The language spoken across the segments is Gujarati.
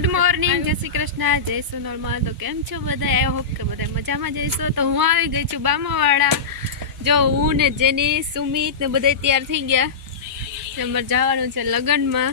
ગુડ મોર્નિંગ, જય શ્રી કૃષ્ણ, જય સોનલમાં. તો કેમ છો બધા? આઈ હોપ કે બધા મજામાં જઈશો. તો હું આવી ગઈ છું બામાવાળા. જો હું ને જેની, સુમિત ને બધા તૈયાર થઈ ગયા. અમારે જવાનું છે લગ્નમાં.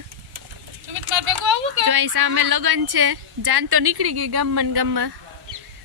જો અહીં સામે લગ્ન છે. જાન તો નીકળી ગઈ ગામમાં ને ગામમાં.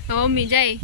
મમ્મી જાય.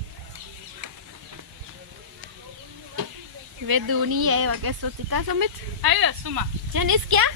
વેદુ નહીં આવ્યા કે સોચી કા સુમિત આવ્યા સુમા જેનિસ ક્યાં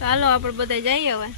તો હાલો આપણે બધા જઈએ હવે.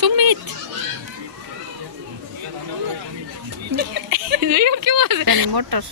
સુમિત જોયું કેવું હશે એની મોટર.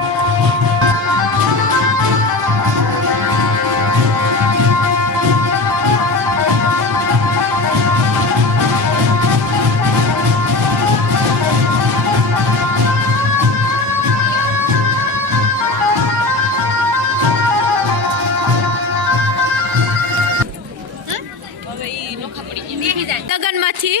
લગનમાંથી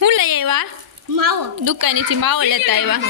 હું લઈ આવ્યા? માવો. દુકાનેથી માવો લેતા આવ્યા.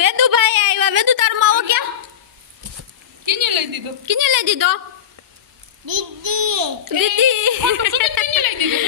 વેદુભાઈ આવ્યા. વેદુ તારો માવો ક્યાં? કિને લઈ દીધો? કિને લઈ દીધો? દીદી. દીદી. કિને લઈ દીધો?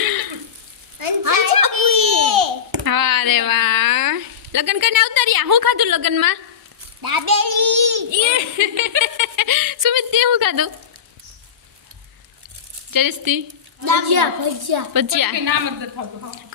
હા રે વાહ. લગન કરીને આવતા રહ્યા. શું ખાધું લગનમાં? દાબેલી. સુમિત તે શું ખાધું? જરીસ્તી ભજીયા,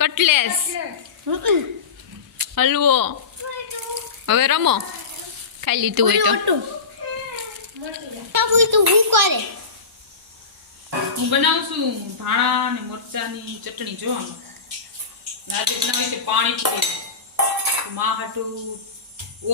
કટલેસ, હલવો. હવે રમો. ખાઈ લીધું હોય તો હું બનાવું છું ધાણા અને મરચાની ચટણી. જો આજે બનાવે છે પાણીપુરી. માં હાટું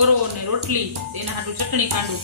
ઓરો અને રોટલી, એના હાટું ચટણી કાઢું.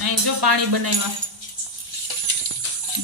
અહીં જો પાણી બનાવ્યા.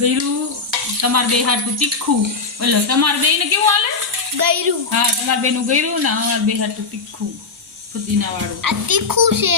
ગયરું તમારે બે હાટું તીખું. બોલો તમારે બે ને કેવું હાલે? ગયરું. હા, તમારે બે નું ગયરું ને અમારે બે હાટું તીખું, ફુદીના વાળું. આ તીખું છે.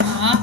હા,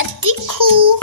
આ તીખું.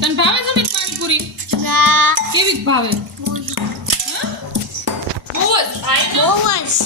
તને ભાવે છે ને પાણીપુરી? ના. કેવી ભાવે? બહુ જ.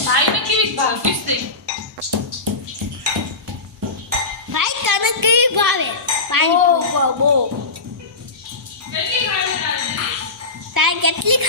ભાઈને કેવી ભાવે? કિસ્તી ભાઈ તને કેવી ભાવે? પાણીપુરી બહુ. તારે કેટલી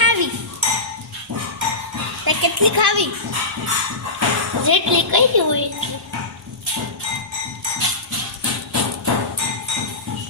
ખાવી? જેટલી કઈ હોય એટલી.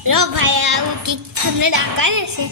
રો ભાઈ આવું કે તમને ડાકારે છે.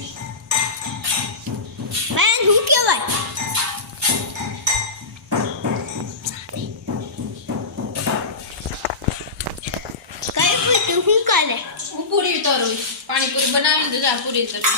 ભાઈ હું કહેવાય? કઈ પૂછ્યું હું કરે? હું પૂરી તરું. પાણીપુરી બનાવીને દીધા પૂરી તરી.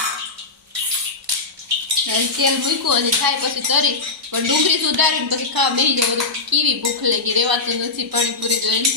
તેલ મૂક્યું અને થાય પછી તરી. પણ ડુંગળી સુધારીને પછી ખાવા બેસી જાવ. કેવી ભૂખ લાગી, રેવાતું નથી પાણીપુરી જોઈને.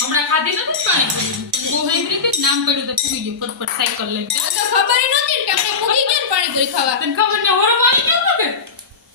હમણાં ખાધી નથી પાણીપુરી. બહુ રીતે નામ પડ્યું તો પૂરી ગયો ફટફટ સાયકલ લઈને. તો ખબર નથી ને તમને પૂરી ગઈ પાણીપુરી ખાવા. તને ખબર ને હોરો વાળી કેમ કે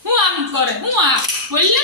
હું આમ કરે? હું આ બોલ ને.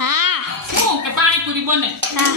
હા. શું કે પાણીપુરી બને? હા.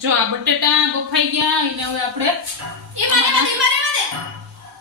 જો આ બટેટા બફાઈ ગયા એને હવે આપણે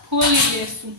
ખોલી દેશું.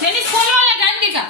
જેની ખોલવાના ગાંધીકા.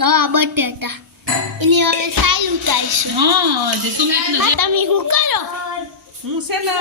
હા, બટેટા એની હવે સાઈલ ઉતારીશું. હા, જે સુમિત ને તમે શું કરો? હું છે ને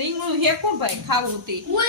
રીંગણું હેકું ભાઈ ખાવું તે લો,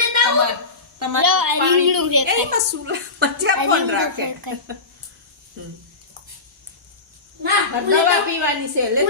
રીંગણું હેકે. એમાં શું મજા પણ રાખે. દવા પીવાની છે, લે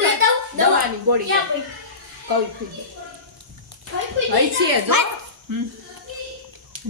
દવાની ગોળી કહું છું ભાઈ છે જો.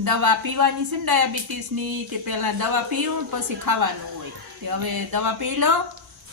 દવા પીવાની છે ને ડાયાબિટીસ ની. તે પેલા દવા પીવું પછી ખાવાનું હોય. તે હવે દવા પી લો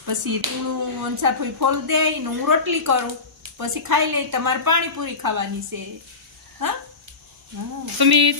પછી તીણું અંસાફુઈ ફોલ દે ને હું રોટલી કરું પછી ખાઈ લે. તમારે પાણીપુરી ખાવાની છે. હા, સુમિત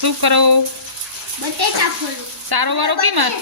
શું કરો? બટેટા ફોલો. તારો વારો કેમ આ?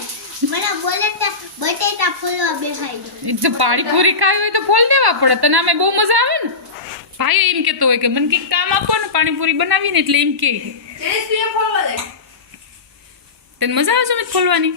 મને બોલેટા બટેટા ફોલવા બેહાઈ દો. જો પાણીપુરી ખાવી હોય તો ફોલ દેવા પડે. તને આમે બહુ મજા આવે ને. ભાઈ એમ કેતો હોય કે મને કંઈક કામ આપો ને પાણીપુરી બનાવીને, એટલે એમ કે તને મજા આવે છે ખોલવાની?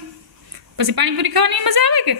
પછી પાણીપુરી ખાવાની મજા આવે કે?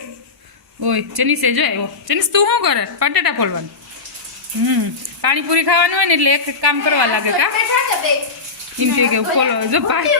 ઓય જેનીસે જો આવ્યો. જેનીસ તું શું કરે? બટેટા ફોલવાનું. પાણીપુરી ખાવાનું હોય ને એટલે એક કામ કરવા લાગે કા? એમ કે ફોલો. જો ભાઈ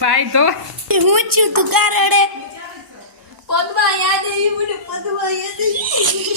ભાઈ તો હું છું તું કારડે પદવા યાદ આવી મને પદવા યાદ આવી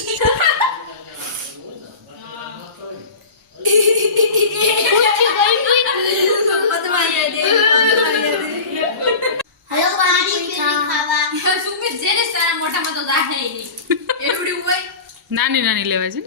નાની નાની લેવા છે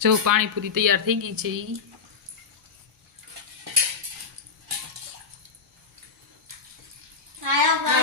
જો પાણીપુરી તૈયાર થઈ ગઈ છે ઈ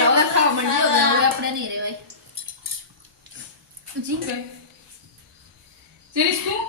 હવે ખાવા માંડ્યો હવે આપણે નહીં રેવાય જી કે જેરીસ તું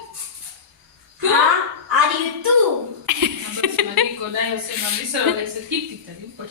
બસ મારી કોડાયો છે માં વિસરવા છે કીટી તારી ઉપર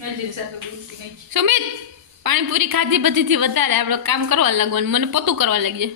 એલજી સાથે બોલતી નહીં સુમિત પાણીપુરી ખાધી બધીથી વધારે આપણે કામ કરવા લાગવાનું મને પોતું કરવા લાગીએ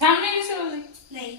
થામ નહીં વિસરવા નહીં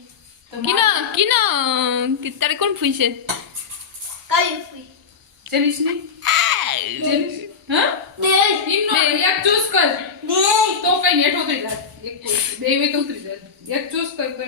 કિનો તારે કોણ પૂછે જેરીસ નહીં જેરીસ હા ઇનો એક ચૂસ કર તો કઈ નેઠો થઈ જાય એક બે વે તો ઉતરી જાય એક ચૂસ કર તો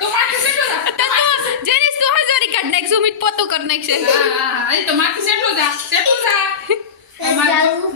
તો માથે સેટો જા જેનિસ તું હજારી કાઢ નાખ સુમિત પોતું કર નાખશે હા એ તો માથે સેટો જા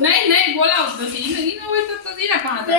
નહીં બોલાવ તો ઈનો હોય તો ઈના પાણા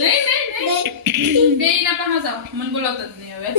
નહીં બે ઈના પાણા જાવ મને બોલાવતા જ નહીં હવે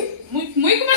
મુઈક મને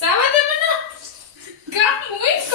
જાવા દે મને કામ મુઈક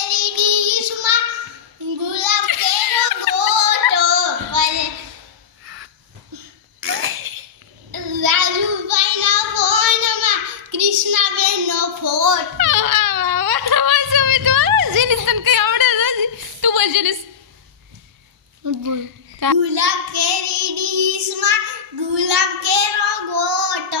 ગુલાબ કેરી ડીશમાં ગુલાબ કેરો ગોટો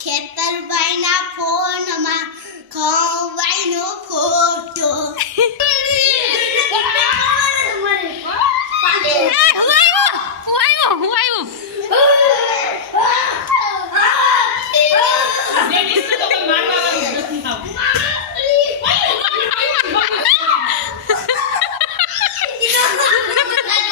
ખેતરભાઈના ફોનમાં ખવાઈનો ફોટો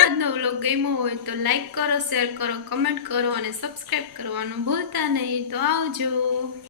આજનો વ્લોગ ગમ્યો હોય તો લાઈક કરો, શેર કરો, કમેન્ટ કરો અને સબસ્ક્રાઈબ કરવાનું ભૂલતા નહીં. તો આવજો.